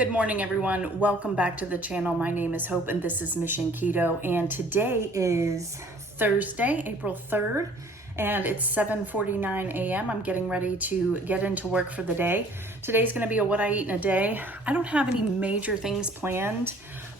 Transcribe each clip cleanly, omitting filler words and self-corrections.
Good morning, everyone. Welcome back to the channel. My name is Hope and this is Mission Keto. And today is Thursday, April 3rd, and it's 7:49 a.m. I'm getting ready to get into work for the day. Today's going to be a what I eat in a day. I don't have any major things planned,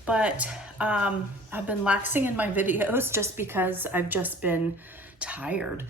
but I've been laxing in my videos just because I've just been tired.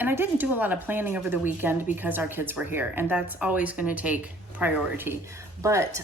And I didn't do a lot of planning over the weekend because our kids were here, and that's always going to take priority. But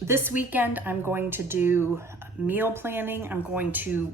this weekend, I'm going to do meal planning. I'm going to,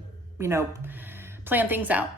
plan things out.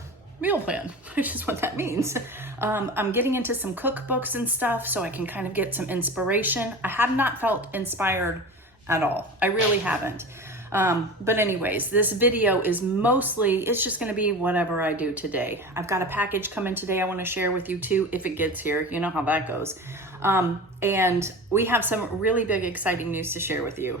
Meal plan, which is what that means. I'm getting into some cookbooks and stuff so I can kind of get some inspiration. I have not felt inspired at all. I really haven't. But anyways, this video is it's just going to be whatever I do today. I've got a package coming today I want to share with you too, if it gets here. You know how that goes. And we have some really big, exciting news to share with you.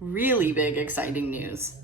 Really big, exciting news.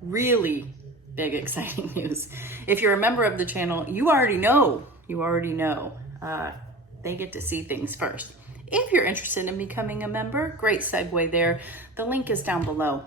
Really big, exciting news. If you're a member of the channel, you already know. They get to see things first. If you're interested in becoming a member, great segue there. The link is down below.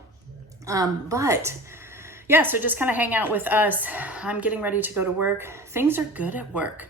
So just kind of hang out with us. I'm getting ready to go to work. Things are good at work.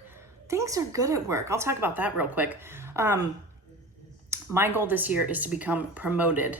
I'll talk about that real quick. My goal this year is to become promoted.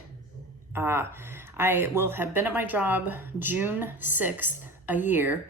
I will have been at my job June 6th a year.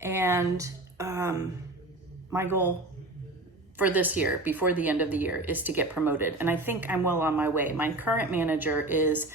And, my goal for this year, before the end of the year, is to get promoted. And I think I'm well on my way. My current manager is,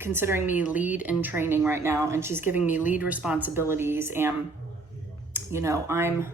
considering me lead in training right now, and she's giving me lead responsibilities, and I'm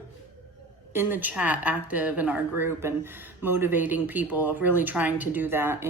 in the chat, active in our group and motivating people, really trying to do that.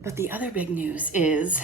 But the other big news is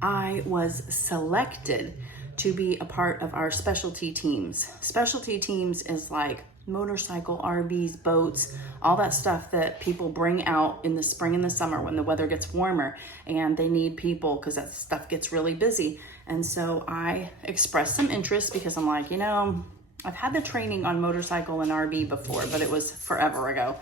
I was selected to be a part of our specialty teams. Specialty teams is like motorcycle, RVs, boats, all that stuff that people bring out in the spring and the summer when the weather gets warmer and they need people because that stuff gets really busy. And so I expressed some interest because I'm like, I've had the training on motorcycle and RV before, but it was forever ago.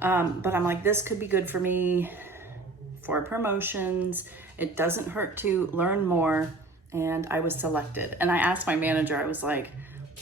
But I'm like, this could be good for me for promotions. It doesn't hurt to learn more. And I was selected. And I asked my manager, I was like,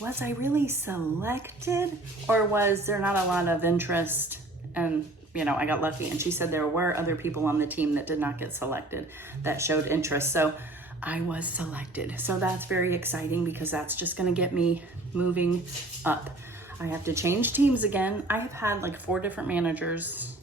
was I really selected, or was there not a lot of interest and I got lucky? And she said there were other people on the team that did not get selected that showed interest. So I was selected. So that's very exciting because that's just going to get me moving up. I have to change teams again. I have had like 4 different managers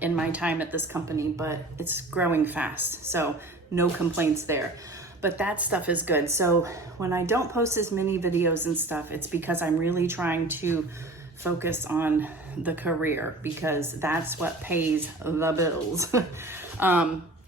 in my time at this company, but it's growing fast. So no complaints there. But that stuff is good. So when I don't post as many videos and stuff, it's because I'm really trying to focus on the career because that's what pays the bills.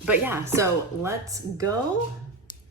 But yeah, so let's go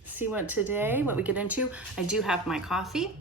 see what we get into. I do have my coffee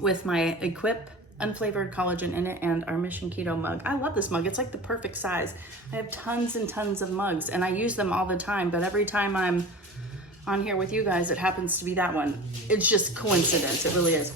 with my Equip unflavored collagen in it and our Mission Keto mug. I love this mug. It's like the perfect size. I have tons and tons of mugs and I use them all the time, but every time I'm on here with you guys, it happens to be that one. It's just coincidence. It really is.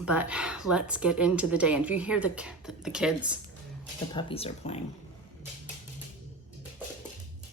But let's get into the day. And if you hear the kids, the puppies are playing.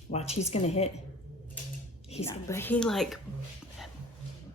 Watch, he's gonna hit. But he like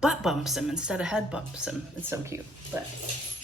butt bumps him instead of head bumps him. It's so cute. But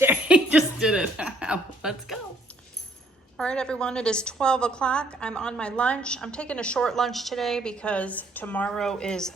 there, he just did it. Let's go. All right, everyone, it is 12 o'clock. I'm on my lunch. I'm taking a short lunch today because tomorrow is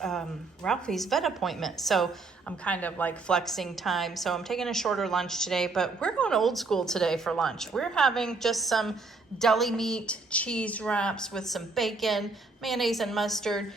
Ralphie's vet appointment. So I'm kind of like flexing time. So I'm taking a shorter lunch today, but we're going old school today for lunch. We're having just some deli meat, cheese wraps with some bacon, mayonnaise and mustard.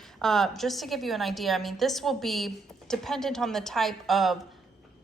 Just to give you an idea, this will be dependent on the type of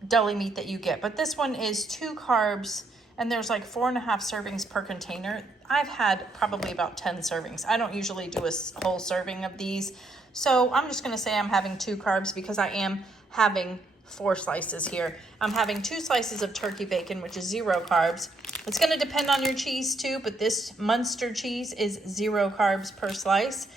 deli meat that you get. But this one is 2 carbs, and there's like 4.5 servings per container. I've had probably about 10 servings. I don't usually do a whole serving of these. So I'm just gonna say I'm having 2 carbs because I am having 4 slices here. I'm having 2 slices of turkey bacon, which is 0 carbs. It's gonna depend on your cheese too, but this Munster cheese is 0 carbs per slice.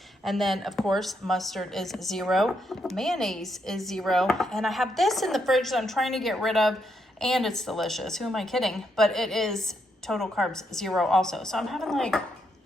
And then of course, mustard is 0. Mayonnaise is 0. And I have this in the fridge that I'm trying to get rid of. and it's delicious. Who am I kidding? But it is total carbs 0 also. So I'm having like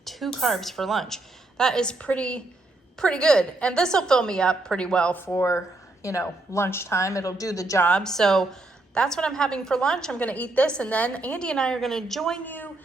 2 carbs for lunch. That is pretty good. And this will fill me up pretty well for, you know, lunchtime. It'll do the job. So that's what I'm having for lunch. I'm going to eat this, and then Andy and I are going to join you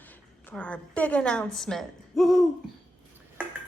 for our big announcement. Woohoo!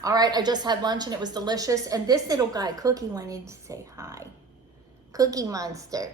All right, I just had lunch and it was delicious. And this little guy, Cookie, wanted to say hi. Cookie Monster.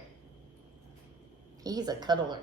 He's a cuddler.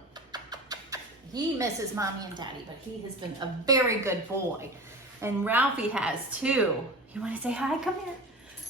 He misses mommy and daddy, but he has been a very good boy. And Ralphie has too. You want to say hi? Come here.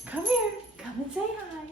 Come here. Come and say hi.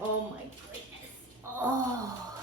Oh my goodness. Oh,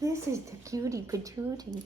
this is the cutie patootie.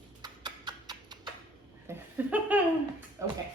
Okay.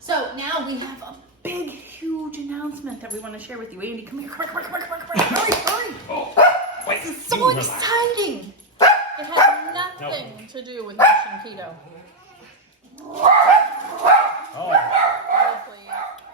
So now we have a big, huge announcement that we want to share with you. Andy, come here. Come here. Hurry. Oh, wait. This is so exciting. It has nothing to do with Mission Keto. Oh.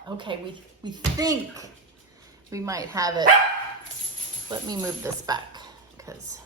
Okay, we think we might have it. Let me move this back, because,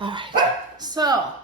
all right. So,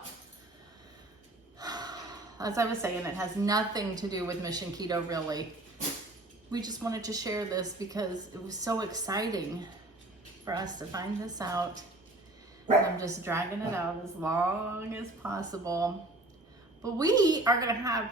as I was saying, it has nothing to do with Mission Keto, really. We just wanted to share this because it was so exciting for us to find this out. And I'm just dragging it out as long as possible. But we are going to have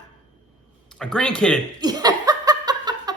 A grandkid.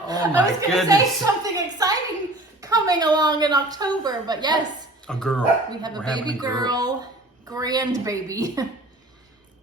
Oh my I was going to say goodness. something exciting coming along in October, but yes. A girl. We have a We're having baby girl, grandbaby,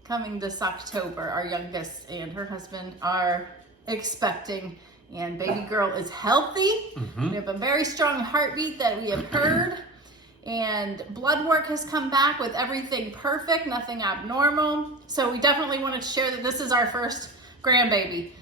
coming this October. Our youngest and her husband are expecting, and baby girl is healthy. Mm-hmm. We have a very strong heartbeat that we have heard, and blood work has come back with everything perfect, nothing abnormal. So we definitely wanted to share that this is our first grandbaby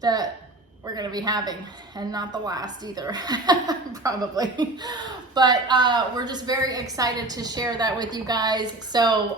that we're going to be having, and not the last either, probably. But we're just very excited to share that with you guys. So,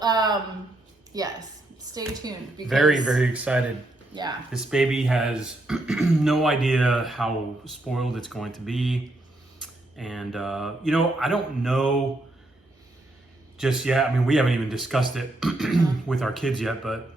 yes, stay tuned. Because, Very, very excited. Yeah. This baby has no idea how spoiled it's going to be. And, you know, I don't know just yet. I mean, we haven't even discussed it with our kids yet, but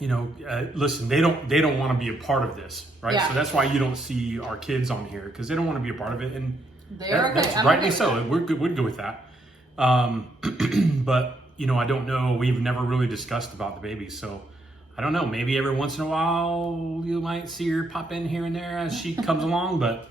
you know, listen, they don't want to be a part of this, right? Yeah. So that's why you don't see our kids on here, because they don't want to be a part of it, and They're okay. that's I'm rightly okay so. with We're good with that. But you know, I don't know. We've never really discussed about the baby, so I don't know. Maybe every once in a while you might see her pop in here and there as she comes along, but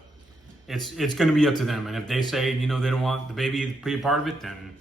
it's going to be up to them. And if they say, you know, they don't want the baby to be a part of it, then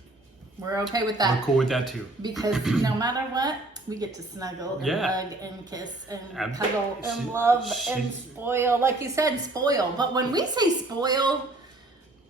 We're okay with that. we're cool with that too. Because no matter what, we get to snuggle and Yeah. hug and kiss and Ab- cuddle and she- love she- and spoil. Like you said, spoil. But when we say spoil,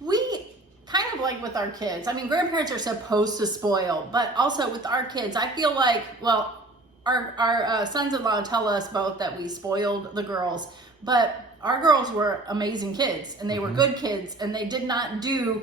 we kind of like with our kids. I mean, grandparents are supposed to spoil, but also with our kids, I feel like, well, our sons-in-law tell us both that we spoiled the girls, but our girls were amazing kids, and they were good kids, and they did not do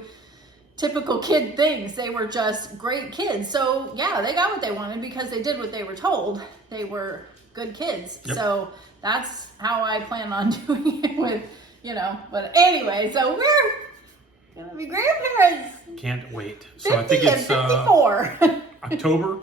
typical kid things. They were just great kids. So yeah, they got what they wanted because they did what they were told. They were good kids. Yep. So that's how I plan on doing it with, you know, but anyway, so we're gonna be grandparents. Can't wait. 50 So I think and it's 54. October.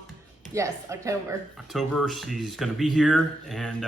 Yes, October. October, she's going to be here, and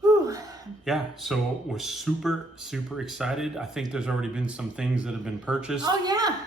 Whew. yeah, so we're super excited. I think there's already been some things that have been purchased Oh yeah.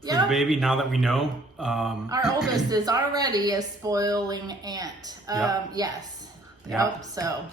for the Yep. baby, now that we know. Our oldest is already a spoiling aunt. Yep. Yes. Yep. Yep. So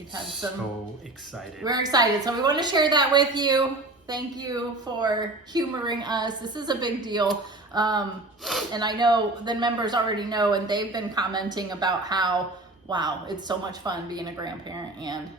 we've had some. So excited. We're excited. So we want to share that with you. Thank you for humoring us. This is a big deal. And I know the members already know, and they've been commenting about how, wow, it's so much fun being a grandparent. And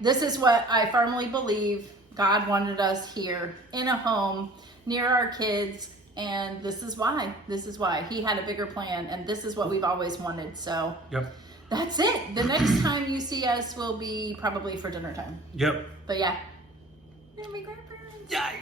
this is what I firmly believe. God wanted us here in a home near our kids. And this is why. He had a bigger plan. And this is what we've always wanted. So Yep. that's it. The next time you see us will be probably for dinner time. Yep. But yeah. We're gonna be grandparents. Yay.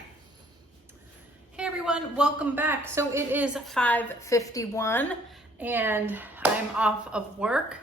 Hey everyone, welcome back. So it is 5:51 and I'm off of work,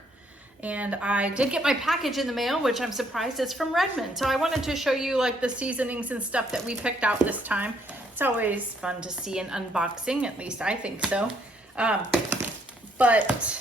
and I did get my package in the mail, which I'm surprised it's from Redmond. So I wanted to show you like the seasonings and stuff that we picked out this time. It's always fun to see an unboxing, at least I think so. But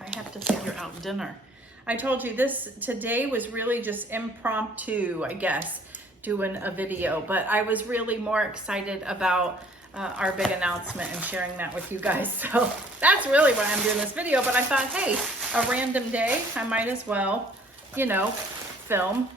I have to figure out dinner. I told you today was really just impromptu, I guess, doing a video, but I was really more excited about our big announcement and sharing that with you guys. So that's really why I'm doing this video. But I thought, hey, a random day, I might as well, you know, film.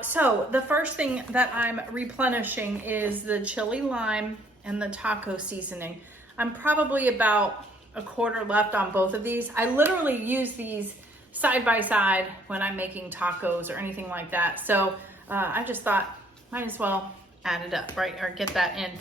So the first thing that I'm replenishing is the chili lime and the taco seasoning. I'm probably about a quarter left on both of these. I literally use these side by side when I'm making tacos or anything like that. So I just thought, might as well add it up, right? Or get that in.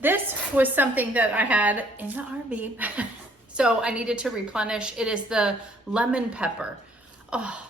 This was something that I had in the RV. So I needed to replenish. It is the lemon pepper. Oh,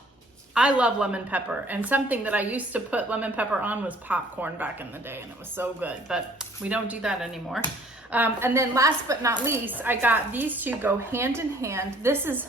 I love lemon pepper, and something that I used to put lemon pepper on was popcorn back in the day, and it was so good, but we don't do that anymore. And then last but not least, I got these two go hand in hand. This is,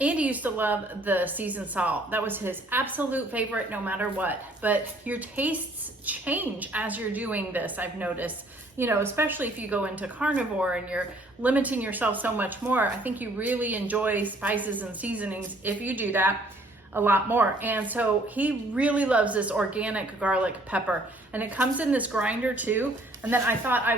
Andy used to love the seasoned salt. That was his absolute favorite no matter what, but your tastes change as you're doing this, I've noticed. You know, especially if you go into carnivore and you're limiting yourself so much more, I think you really enjoy spices and seasonings if you do that a lot more. And so he really loves this organic garlic pepper, and it comes in this grinder too. And then I thought I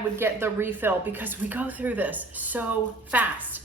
would get the refill because we go through this so fast.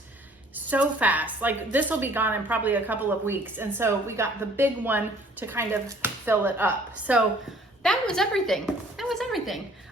Like this will be gone in probably a couple of weeks. And so we got the big one to kind of fill it up. So that was everything.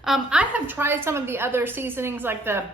I have tried some of the other seasonings, like the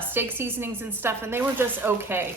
steak seasonings and stuff, and they were just okay.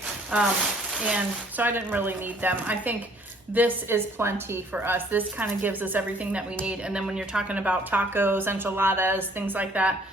And so I didn't really need them. I think this is plenty for us. This kind of gives us everything that we need. And then when you're talking about tacos, enchiladas, things like that,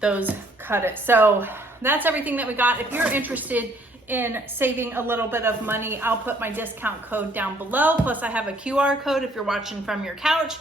those cut it. So that's everything that we got. If you're interested in saving a little bit of money, I'll put my discount code down below. Plus I have a QR code if you're watching from your couch.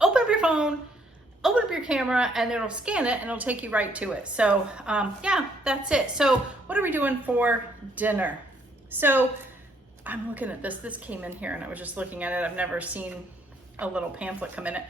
Open up your phone, open up your camera, and it'll scan it and it'll take you right to it. So yeah, that's it. So what are we doing for dinner? So I'm looking at this. This came in here and I was just looking at it. I've never seen a little pamphlet come in it.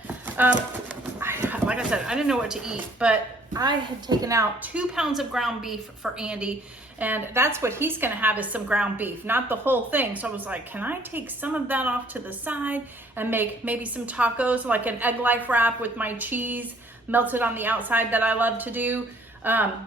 Like I said, I didn't know what to eat, but I had taken out 2 pounds of ground beef for Andy, and that's what he's gonna have, is some ground beef, not the whole thing. So I was like, can I take some of that off to the side and make maybe some tacos, like an egg life wrap with my cheese melted on the outside that I love to do.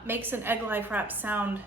Makes an egg life wrap sound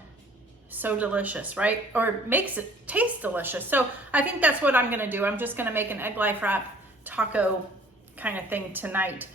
so delicious, right? Or makes it taste delicious. So I think that's what I'm gonna do. I'm just gonna make an egg life wrap taco kind of thing tonight.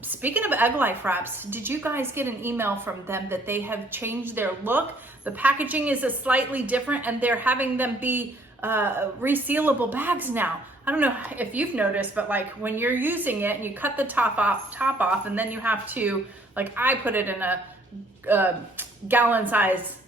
Speaking of egg life wraps, did you guys get an email from them that they have changed their look? The packaging is a slightly different, and they're having them be resealable bags now. I don't know if you've noticed, but like when you're using it and you cut the top off, and then you have to, like I put it in a gallon size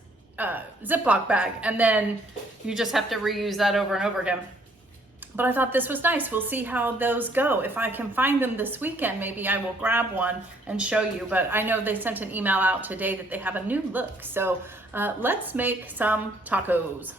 Ziploc bag, and then you just have to reuse that over and over again. But I thought this was nice. We'll see how those go. If I can find them this weekend, maybe I will grab one and show you. But I know they sent an email out today that they have a new look. So let's make some tacos.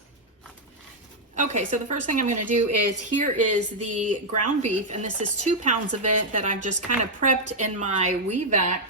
Okay, so the first thing I'm gonna do is, here is the ground beef, and this is 2 pounds of it that I've just kind of prepped in my WeVac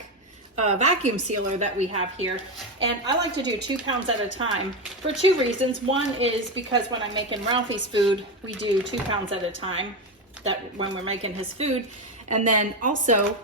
vacuum sealer that we have here. And I like to do 2 pounds at a time for 2 reasons. One is because when I'm making Ralphie's food, we do 2 pounds at a time, that when we're making his food. And then also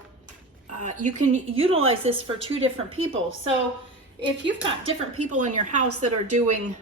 you can utilize this for 2 different people. So if you've got different people in your house that are doing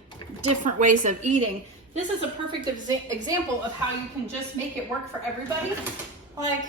different ways of eating, this is a perfect example of how you can just make it work for everybody. Like,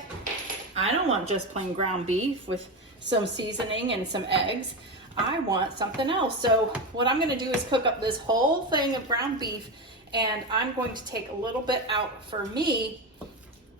I don't want just plain ground beef with some seasoning and some eggs. I want something else. So what I'm gonna do is cook up this whole thing of ground beef, and I'm going to take a little bit out for me,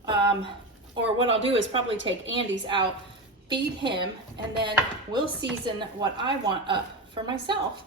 or what I'll do is probably take Andy's out, feed him, and then we'll season what I want up for myself.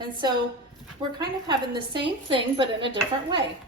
And so we're kind of having the same thing, but in a different way.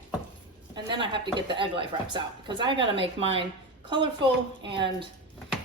And then I have to get the egg life wraps out, because I gotta make mine colorful and,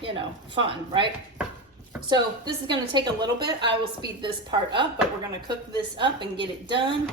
you know, fun, right? So this is gonna take a little bit. I will speed this part up, but we're gonna cook this up and get it done.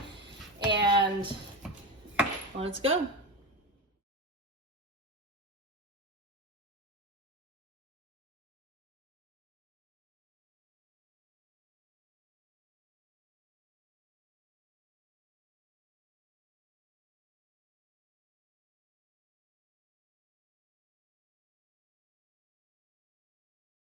And let's go.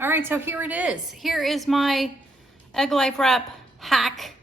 All right, so here it is. Here is my Egg Life wrap hack.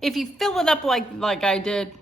If you fill it up like I did,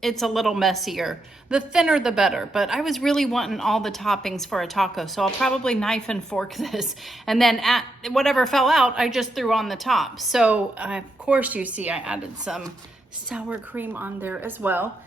it's a little messier. The thinner the better, but I was really wanting all the toppings for a taco, so I'll probably knife and fork this, and then whatever fell out, I just threw on the top. So of course you see I added some sour cream on there as well.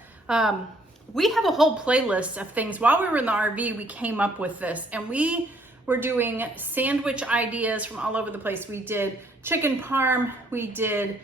We have a whole playlist of things. While we were in the RV, we came up with this, and we were doing sandwich ideas from all over the place. We did chicken parm, we did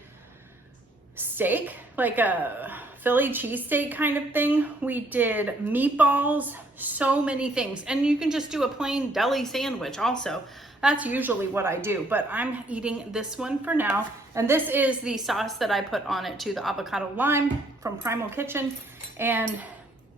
steak, like a Philly cheesesteak kind of thing. We did meatballs, so many things. And you can just do a plain deli sandwich also. That's usually what I do, but I'm eating this one for now. And this is the sauce that I put on it too, the avocado lime from Primal Kitchen. And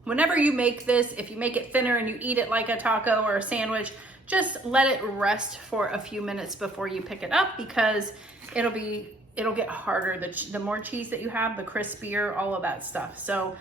whenever you make this, if you make it thinner and you eat it like a taco or a sandwich, just let it rest for a few minutes before you pick it up, because it'll get harder. The more cheese that you have, the crispier, all of that stuff. So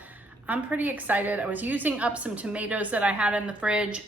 I'm pretty excited. I was using up some tomatoes that I had in the fridge.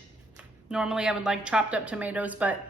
Normally I would like chopped up tomatoes, but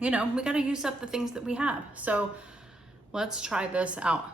you know, we got to use up the things that we have. So let's try this out.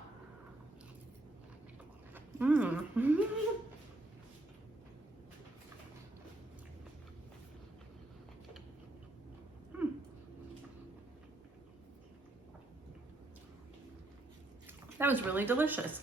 That was really delicious.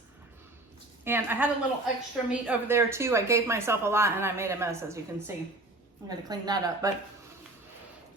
And I had a little extra meat over there too. I gave myself a lot and I made a mess, as you can see. I'm gonna clean that up. But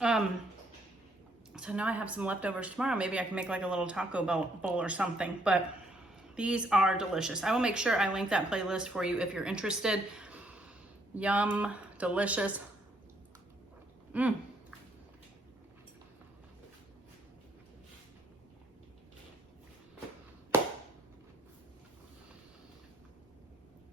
so now I have some leftovers tomorrow. Maybe I can make like a little taco bowl or something. But these are delicious. I will make sure I link that playlist for you if you're interested. Yum, delicious.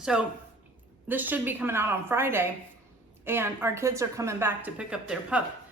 So this should be coming out on Friday, and our kids are coming back to pick up their pup,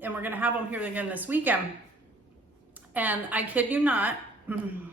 and we're gonna have them here again this weekend. And I kid you not,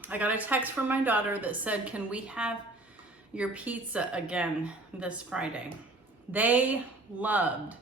I got a text from my daughter that said, can we have your pizza again this Friday? They loved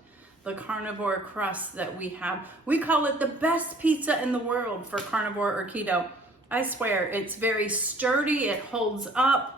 the carnivore crust that we have. We call it the best pizza in the world for carnivore or keto. I swear, it's very sturdy, it holds up.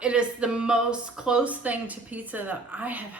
It is the most close thing to pizza that I have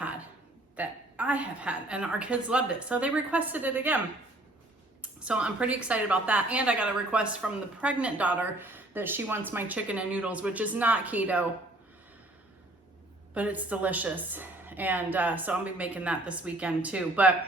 had, and our kids loved it. So they requested it again. So I'm pretty excited about that. And I got a request from the pregnant daughter that she wants my chicken and noodles, which is not keto, but it's delicious. And so I'll be making that this weekend too. But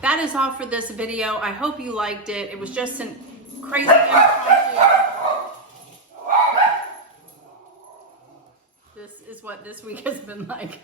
that is all for this video. I hope you liked it. It was just a crazy impromptu. This is what this week has been like.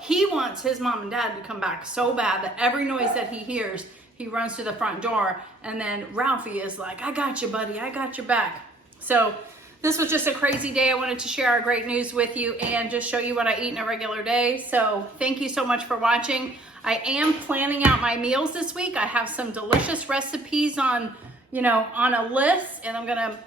He wants his mom and dad to come back so bad that every noise that he hears, he runs to the front door, and then Ralphie is like, I got you, buddy, I got your back. So this was just a crazy day. I wanted to share our great news with you and just show you what I eat in a regular day. So thank you so much for watching. I am planning out my meals this week. I have some delicious recipes on a list, and I'm gonna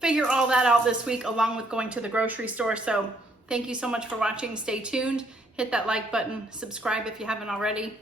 figure all that out this week along with going to the grocery store. So thank you so much for watching. Stay tuned. Hit that like button. Subscribe if you haven't already.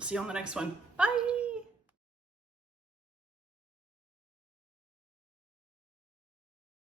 See you on the next one. Bye.